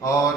اور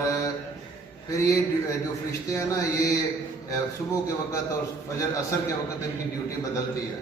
پھر یہ جو فرشتے ہیں نا، یہ صبح کے وقت اور فجر عصر کے وقت ان کی ڈیوٹی بدلتی ہے۔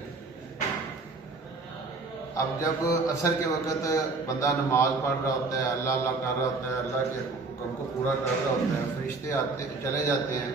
اب جب عصر کے وقت بندہ نماز پڑھ رہا ہوتا ہے، اللہ اللہ کر رہا ہوتا ہے، اللہ کے حکم کو پورا کر رہا ہوتا ہے، فرشتے آتے چلے جاتے ہیں،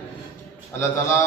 اللہ تعالیٰ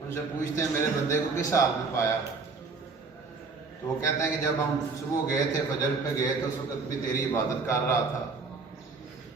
ان سے پوچھتے ہیں میرے بندے کو کس حال میں پایا؟ تو وہ کہتے ہیں کہ جب ہم صبح گئے تھے، فجر پہ گئے تو اس وقت بھی تیری عبادت کر رہا تھا،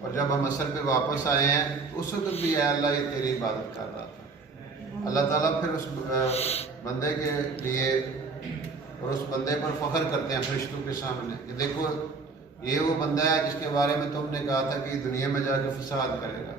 اور جب ہم عصر پہ واپس آئے ہیں اس وقت بھی اے اللہ یہ تیری عبادت کر رہا تھا۔ اللہ تعالیٰ پھر اس بندے کے لیے اور اس بندے پر فخر کرتے ہیں فرشتوں کے سامنے کہ دیکھو یہ وہ بندہ ہے جس کے بارے میں تم نے کہا تھا کہ دنیا میں جا کے فساد کرے گا۔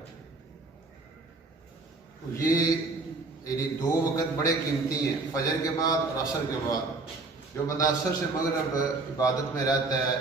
یہ دو وقت بڑے قیمتی ہیں، فجر کے بعد اور عصر کے بعد۔ جو بندہ عصر سے مغرب عبادت میں رہتا ہے،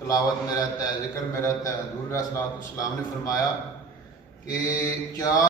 تلاوت میں رہتا ہے، ذکر میں رہتا ہے، حضور علیہ الصلوۃ والسلام نے فرمایا کہ 4